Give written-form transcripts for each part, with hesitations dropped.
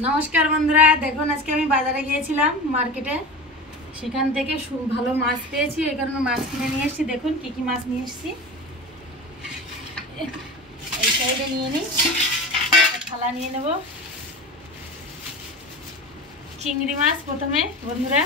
নমস্কার বন্ধুরা, দেখুন আজকে আমি বাজারে গিয়েছিলাম মার্কেটে, সেখান থেকে ভালো মাছ পেয়েছি, এই কারণে মাছ কিনে নিয়ে এসেছি। দেখুন কি কি মাছ নিয়ে এসেছি, এই সাইডে নিয়ে নিই, থালা নিয়ে নেব। চিংড়ি মাছ প্রথমে বন্ধুরা,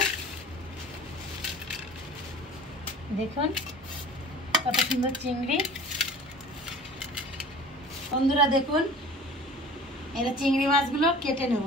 দেখুন কত সুন্দর চিংড়ি বন্ধুরা। দেখুন এটা চিংড়ি মাছগুলো কেটে নেব।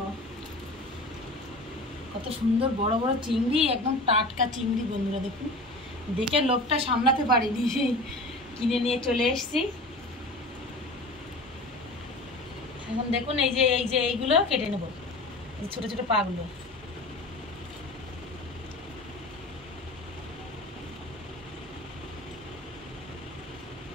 কত সুন্দর বড় বড় চিংড়ি, একদম টাটকা চিংড়ি বন্ধুরা। দেখুন দেখে লোভটা সামলাতে পারিনি, কিনে নিয়ে চলে এসেছি। এখন দেখুন এই যে এইগুলো কেটে নেব, ছোট ছোট পাগুলো।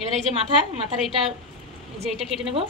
এবার এই যে মাথার এটা কেটে নেব।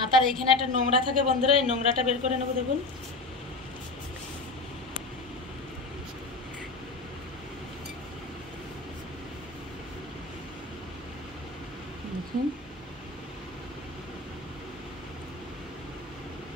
মাথার এইখানে একটা নোংরা থাকে বন্ধুরা, এই নোংরাটা বের করে নেব। দেখুন দেখুন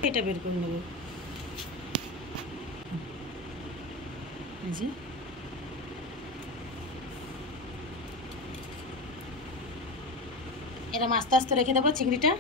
এটা বের করে নেব। এরকম আস্তে আস্তে রেখে দেবো চিংড়িটা।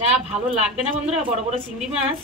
যা ভালো লাগবে না বন্ধুরা, বড় বড় চিংড়ি মাছ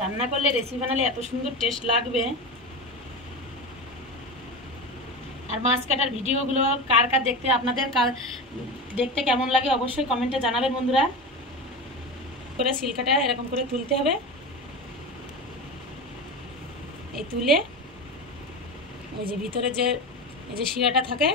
রান্না করলে, রেসিপি বানালে এত সুন্দর টেস্ট লাগবে। আর মাছ কাটার ভিডিওগুলো কার কার দেখতে, আপনাদের দেখতে কেমন লাগে অবশ্যই কমেন্টে জানাবেন বন্ধুরা। করে সিলকাটা এরকম করে তুলতে হবে, এই তুলে এই যে ভিতরে এই যে শিরাটা থাকে,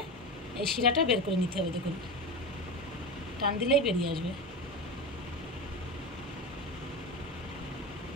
এই শিরাটা বের করে নিতে হবে। দেখুন টান দিলেই বেরিয়ে আসবে।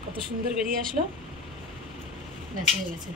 কত সুন্দর বেরিয়ে আসলো, ব্যাস হয়ে গেছে।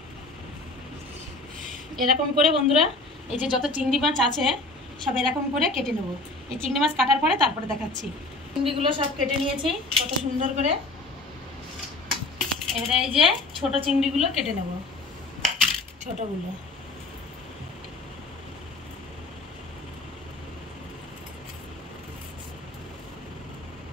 এরকম করে বন্ধুরা এই যে যত চিংড়ি মাছ আছে সব এরকম করে কেটে নেব। এই চিংড়ি মাছ কাটার পরে তারপরে দেখাচ্ছি। চিংড়িগুলো সব কেটে নিয়েছি কত সুন্দর করে। এবারে এই যে ছোট চিংড়িগুলো কেটে নেব, ছোটগুলো।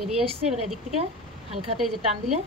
বেরিয়ে এসছে। এবার এদিক থেকে হালকাতে এই যে টান দিলে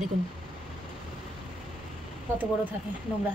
দেখুন কত বড় থাকে নোংরা।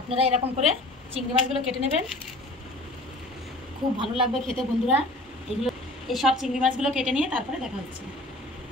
আপনারা এরকম করে চিংড়ি মাছগুলো কেটে নেবেন, খুব ভালো লাগবে খেতে বন্ধুরা। এই সব চিংড়ি মাছগুলো কেটে নিয়ে তারপরে দেখা হচ্ছে।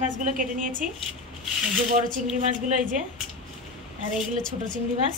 মাছগুলো কেটে নিয়েছি, এই যে বড় চিংড়ি মাছগুলো এই যে, আর এইগুলো ছোট চিংড়ি মাছ।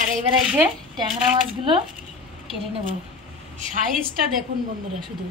আর এবারে এই যে ট্যাংরা মাছগুলো কেটে নেব। সাইজটা দেখুন বন্ধুরা, শুধু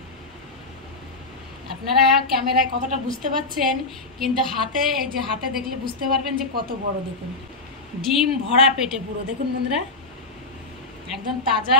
আপনারা ক্যামেরায় কতটা বুঝতে পারছেন, কিন্তু এই যে হাতে দেখলে বুঝতে পারবেন যে কত বড়। দেখুন ডিম ভরা পেটে পুরো। দেখুন বন্ধুরা একদম তাজা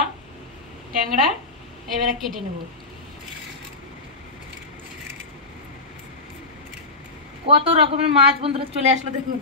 ট্যাংরা। এবারে কেটে নেব। কত রকমের মাছ বন্ধুরা চলে আসলো। দেখুন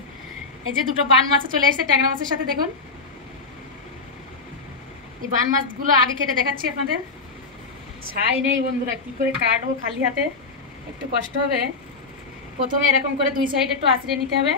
এই যে দুটো বান মাছ চলে এসেছে ট্যাংরা মাছের সাথে। দেখুন এই বান মাছগুলো আগে কেটে দেখাচ্ছি আপনাদের। ছাই নেই বন্ধুরা, কি করে কাটবো খালি হাতে, একটু কষ্ট হবে। প্রথমে এরকম করে দুই সাইড একটু আঁচড়ে নিতে হবে,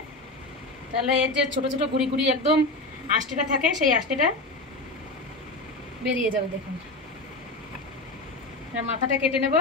তাহলে এর যে ছোট ছোট গুড়ি গুড়ি একদম আঁশটেটা থাকে, সেই আঁশটেটা বেরিয়ে যাবে। দেখুন মাথাটা কেটে নেব,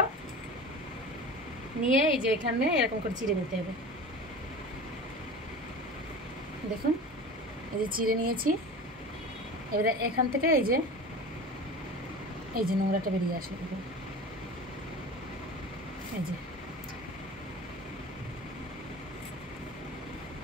নিয়ে এই যে এখানে এরকম করে চিড়ে নিতে হবে। দেখুন এই যে চিড়ে নিয়েছি। এবারে এখান থেকে এই যে নোংরাটা বেরিয়ে আসবে। দেখুন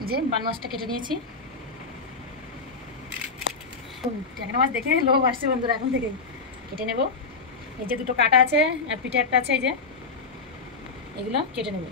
এই যে বান মাছটা কেটে নিয়েছি। ট্যাংরা মাছ দেখে লোভ আসছে বন্ধুরা, এখন থেকে কেটে নেব। এই যে দুটো কাটা আছে আর পিঠে একটা আছে, এই যে এগুলো কেটে নেব।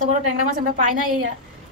এত বড় ট্যাংরা মাছ আমরা পাই না, এই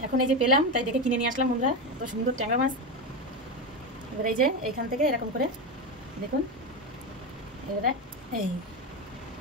এখন এই যে পেলাম, তাই দেখে কিনে নিয়ে আসলাম বন্ধুরা। এত সুন্দর ট্যাংরা মাছ। এবার এই যে এইখান থেকে এরকম করে দেখুন, এবারে এই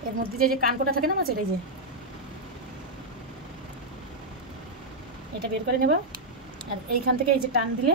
এর মধ্যে যে কানকোটা থাকে না মাছের, এই যে এটা বের করে নেব। আর এইখান থেকে এই যে টান দিলে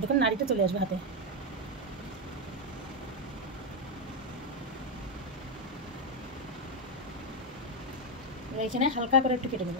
দেখুন নাড়িটা চলে আসবে হাতে। এইখানে হালকা করে একটু কেটে নেব।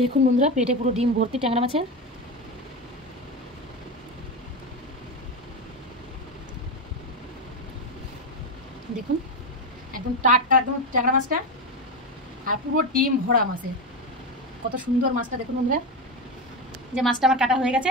দেখুন বন্ধুরা, পেটে পুরো ডিম ভর্তি ট্যাংরা মাছের। দেখুন একদম টাটকা একদম ট্যাংরা মাছটা, আর পুরো ডিম ভরা মাছের। কত সুন্দর মাছটা দেখুন বন্ধুরা। যে মাছটা আমার কাটা হয়ে গেছে,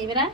এইবারে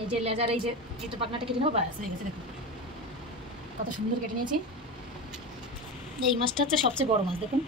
এই যে লেজার এই যে চিত্র পাকনাটা কেটে নেবো, ব্যাস হয়ে গেছে। দেখুন কত সুন্দর কেটে নিয়েছি। এই মাছটা হচ্ছে সবচেয়ে বড় মাছ। দেখুন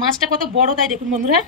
মাছটা কত বড়, তাই দেখুন বন্ধুরা।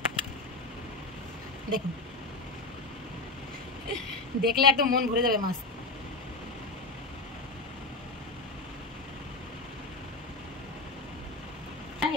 দেখুন দেখলে একদম মন ভরে যাবে মাছ।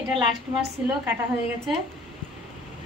এটা লাস্ট মাছ ছিল, কাটা হয়ে গেছে।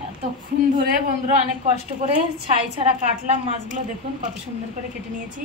এতক্ষণ ধরে বন্ধুরা অনেক কষ্ট করে ছাই ছাড়া কাটলাম মাছগুলো। দেখুন কত সুন্দর করে কেটে নিয়েছি।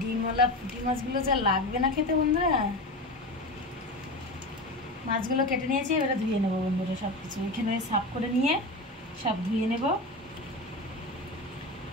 ডিমওয়ালা পুঁটি মাছগুলো যা লাগবে না খেতে বন্ধুরা। মাছগুলো কেটে নিয়েছি, এবারে ধুয়ে নেবো বন্ধুরা সব কিছু। এখানে সাফ করে নিয়ে সব ধুয়ে নেব,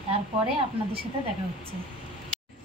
তারপরে আপনাদের সাথে দেখা হচ্ছে।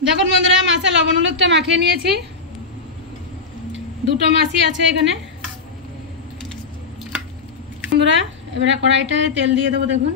দেখুন বন্ধুরা, মাছে লবণ হলুদটা মাখিয়ে নিয়েছি। দুটো মাছই আছে এখানে বন্ধুরা। এবারে কড়াইটায় তেল দিয়ে দেবো। দেখুন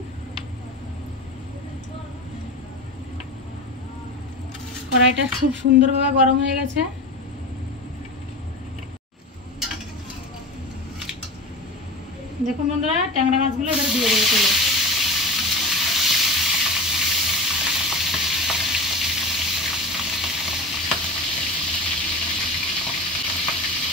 কড়াইটা খুব সুন্দরভাবে গরম হয়ে গেছে। দেখুন বন্ধুরা, ট্যাংরা মাছগুলো এবারে দিয়ে দেবো তেলে।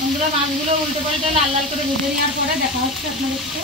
বন্ধুরা মাছগুলো উল্টে পাল্টে লাল লাল করে ভেজে নেওয়ার পরে দেখা হচ্ছে আপনাদের সাথে।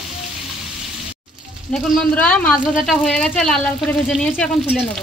দেখুন বন্ধুরা, মাছ ভাজাটা হয়ে গেছে, লাল লাল করে ভেজে নিয়েছি। এখন তুলে নেব।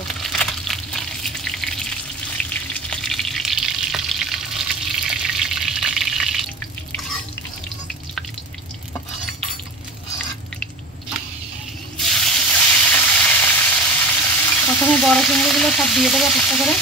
প্রথমে বড় চিংড়িগুলো সব দিয়ে দেবো একটা করে।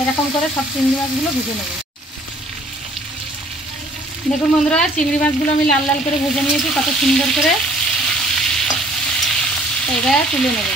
এরকম করে সব চিংড়ি মাছগুলো ভেজে নেব। দেখুন বন্ধুরা, চিংড়ি মাছগুলো আমি লাল লাল করে ভেজে নিয়েছি কত সুন্দর করে। এবার তুলে নেব।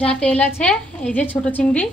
যা তেল আছে, এই যে ছোট চিংড়ি,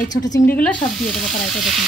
এই ছোট চিংড়িগুলো সব দিয়ে দেবো কড়াইতে। দেখুন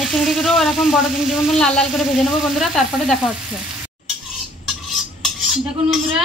এই চিংড়িগুলো এরকম বড় চিংড়ি মতন লাল লাল করে ভেজে নেবো বন্ধুরা, তারপরে দেখা হচ্ছে। দেখুন বন্ধুরা,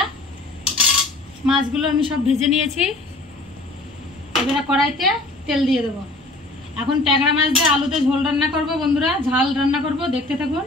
মাছগুলো আমি সব ভেজে নিয়েছি। এবারে কড়াইতে তেল দিয়ে দেবো। এখন ট্যাংরা মাছ দিয়ে আলুতে ঝোল রান্না করব বন্ধুরা, ঝাল রান্না করব, দেখতে থাকুন।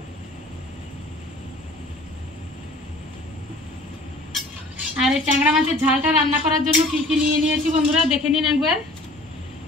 আর এই ট্যাংরা মাছের ঝালটা রান্না করার জন্য কি কি নিয়ে নিয়েছি বন্ধুরা দেখে নিন একবার।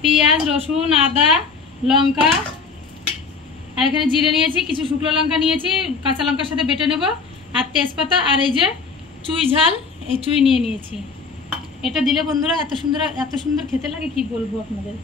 পেঁয়াজ, রসুন, আদা, লঙ্কা, আর এখানে জিরে নিয়েছি, কিছু শুকনো লঙ্কা নিয়েছি, কাঁচা লঙ্কার সাথে বেটে নেব, আর তেজপাতা, আর এই যে চুই ঝাল, এই চুই নিয়ে নিয়েছি। এটা দিলে বন্ধুরা এত সুন্দর খেতে লাগে, কি বলবো আপনাদের।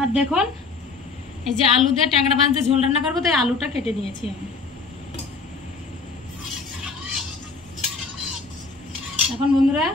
আর দেখুন এই যে আলু দিয়ে ট্যাংরা মাছ দিয়ে ঝোল রান্না করবো, তাই আলুটা কেটে নিয়েছি আমি। এখন বন্ধুরা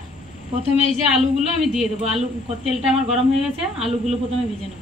প্রথমে এই যে আলুগুলো আমি দিয়ে দেবো। আলু তেলটা আমার গরম হয়ে গেছে, আলুগুলো প্রথমে ভেজে নেব।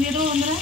দিয়ে দেবো বন্ধুরা।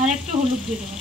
আর একটু হলুদ দিয়ে দেবো।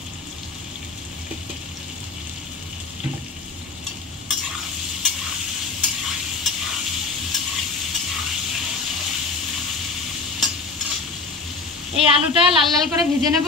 এই আলুটা লাল লাল করে ভেজে নেব,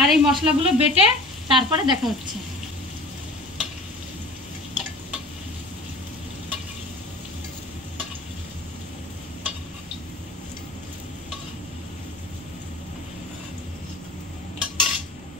আর এই মশলাগুলো বেটে তারপরে দেখা হচ্ছে।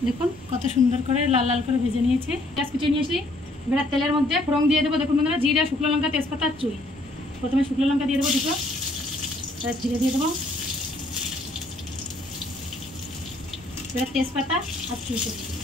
দেখুন কত সুন্দর করে লাল লাল করে ভেজে নিয়েছি। পেঁয়াজ কুচিয়ে নিয়েছি। এবার তেলের মধ্যে ফোড়ন দিয়ে দেবো। দেখুন বন্ধুরা, জিরা, শুকনো লঙ্কা, তেজপাতা আর চুই। প্রথমে শুকনো লঙ্কা দিয়ে দেবো দুটো, এবার জিরে দিয়ে দেবো, এবার তেজপাতা আর চুই দিয়ে দেবো।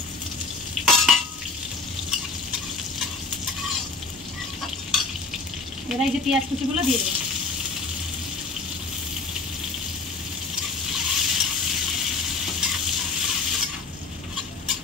এবার এই যে পেঁয়াজ কুচিগুলো দিয়ে দেবো।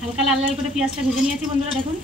হালকা লাল লাল করে পেঁয়াজটা ভেজে নিয়েছি বন্ধুরা, দেখুন।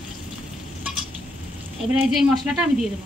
এবার এই যে মশলাটা আমি দিয়ে দেবো।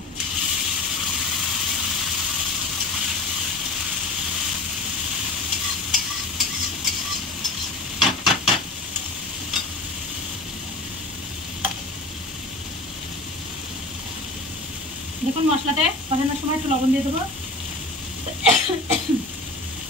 দেখুন মশলাতে কষানোর সময় একটু লবণ দিয়ে দেবো।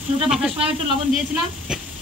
আলুটা ভাজার সময় একটু লবণ দিয়েছিলাম,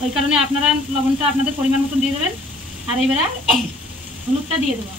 ওই কারণে আপনারা লবণটা আপনাদের পরিমাণ মতন দিয়ে দেবেন। আর এবারে হলুদটা দিয়ে দেবো।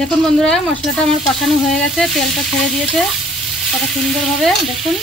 দেখুন বন্ধুরা, মশলাটা আমার কষানো হয়ে গেছে, তেলটা ছেড়ে দিয়েছে কত সুন্দরভাবে। দেখুন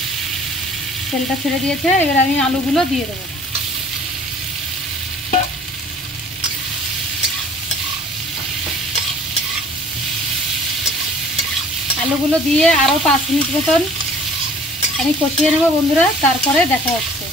তেলটা ছেড়ে দিয়েছে। এবার আমি আলুগুলো দিয়ে দেবো। আলুগুলো দিয়ে আরও 5 মিনিট মতন আমি কষিয়ে নেবো বন্ধুরা, তারপরে দেখা হচ্ছে।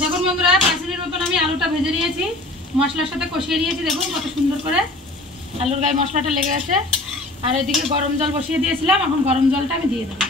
দেখুন বন্ধুরা, 5 মিনিট মতন আমি আলুটা ভেজে নিয়েছি, মশলার সাথে কষিয়ে নিয়েছি। দেখুন কত সুন্দর করে আলুর গায়ে মশলাটা লেগে গেছে। আর এদিকে গরম জল বসিয়ে দিয়েছিলাম, এখন গরম জলটা আমি দিয়ে দেবো।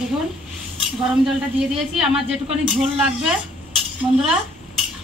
দেখুন গরম জলটা দিয়ে দিয়েছি। আমার যেটুকানি ঝোল লাগবে বন্ধুরা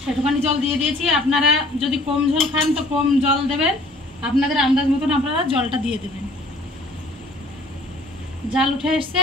সেটুকানি জল দিয়ে দিয়েছি। আপনারা যদি কম ঝোল খান তো কম জল দেবেন, আপনাদের আন্দাজ মতন আপনারা জলটা দিয়ে দেবেন। জাল উঠে এসছে,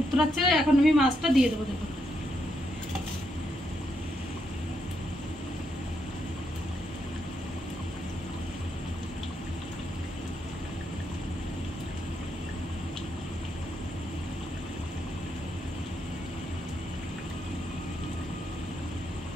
উতরাচ্ছে, এখন আমি মাছটা দিয়ে দেবো। দেখুন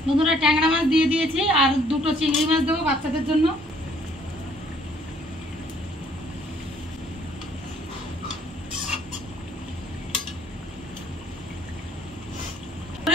বন্ধুরা, ট্যাংরা মাছ দিয়ে দিয়েছি, আর 2টো চিংড়ি মাছ দেবো বাচ্চাদের জন্য।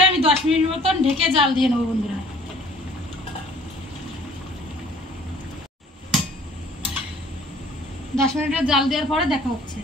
আমি 10 মিনিট মতন ঢেকে জাল দিয়ে নেবো বন্ধুরা। দশ মিনিটের জাল দেওয়ার পরে দেখা হচ্ছে।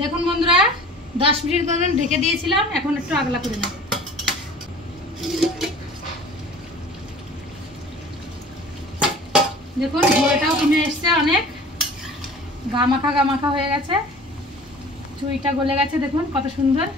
দেখুন বন্ধুরা, 10 মিনিট মতন ঢেকে দিয়েছিলাম, এখন একটু আগলা করে নেব। দেখুন ঝোলটাও কমে এসছে অনেক, গামাখা হয়ে গেছে, চুইটা গলে গেছে। দেখুন কত সুন্দর,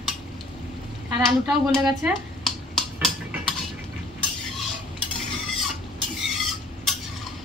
আর আলুটাও গলে গেছে।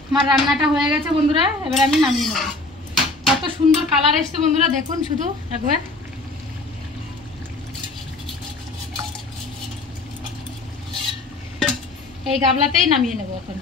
আমার রান্নাটা হয়ে গেছে বন্ধুরা, এবার আমি নামিয়ে নেব। কত সুন্দর কালার এসছে বন্ধুরা, দেখুন শুধু একবার। এই গামলাতেই নামিয়ে নেব। এখন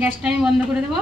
গ্যাসটা আমি বন্ধ করে দেব।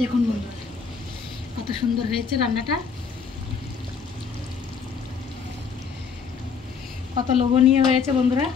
দেখুন বন্ধুরা কত সুন্দর হয়েছে রান্নাটা, কত লোভনীয় হয়েছে বন্ধুরা।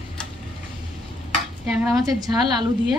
ট্যাংরা মাছের ঝাল আলু দিয়ে।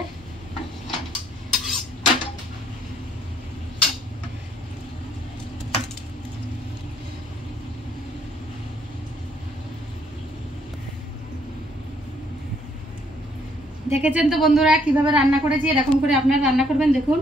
দেখেছেন তো বন্ধুরা কিভাবে রান্না করেছি, এরকম করে আপনারা রান্না করবেন। দেখুন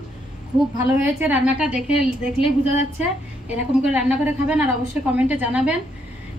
খুব ভালো হয়েছে রান্নাটা, দেখলেই বোঝা যাচ্ছে। এরকম করে রান্না করে খাবেন আর অবশ্যই কমেন্টে জানাবেন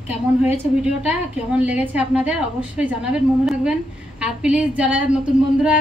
কেমন হয়েছে, ভিডিওটা কেমন লেগেছে আপনাদের অবশ্যই জানাবেন, মনে রাখবেন। আর প্লিজ যারা নতুন বন্ধুরা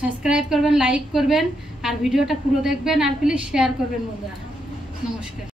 সাবস্ক্রাইব করবেন, লাইক করবেন আর ভিডিওটা পুরো দেখবেন আর প্লিজ শেয়ার করবেন বন্ধুরা। নমস্কার।